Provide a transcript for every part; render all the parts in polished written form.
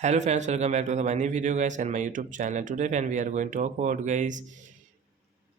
Hello friends, welcome back to my new video guys and my YouTube channel. Today when we are going to talk about guys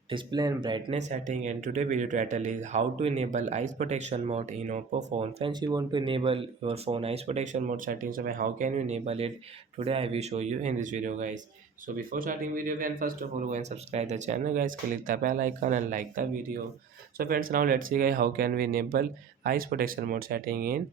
display and brightness setting, and today video title is how to enable eyes protection mode in Oppo phone. Friends, you want to enable your phone eyes protection mode settings, so how can you enable it? Today I will show you in this video guys. So before starting video, friends, first of all go and subscribe the channel guys, click the bell icon and like the video. So friends, now let's see guys how can we enable eyes protection mode setting in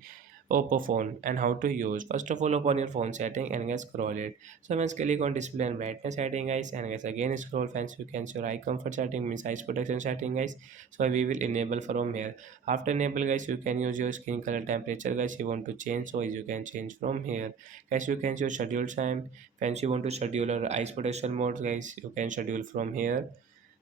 Oppo phone and how to use. First of all, open your phone setting and guys scroll it. So once click on display and brightness setting guys, and guys again scroll friends, you can see your eye comfort setting means eyes protection setting guys. So we will enable from here. After enable guys, you can use your skin color temperature guys you want to change, so you can change from here. Guys, you can use schedule time. Friends, you want to schedule your eyes protection mode guys, you can schedule from here.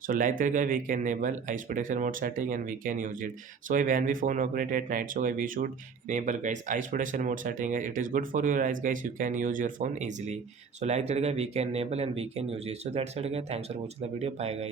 So like that guy, we can enable eyes protection mode setting and we can use it. So when we phone operate at night, so we should enable guys eyes protection mode setting. It is good for your eyes guys, you can use your phone easily. So like that guy, we can enable and we can use it. So that's it guys, thanks for watching the video, bye guys.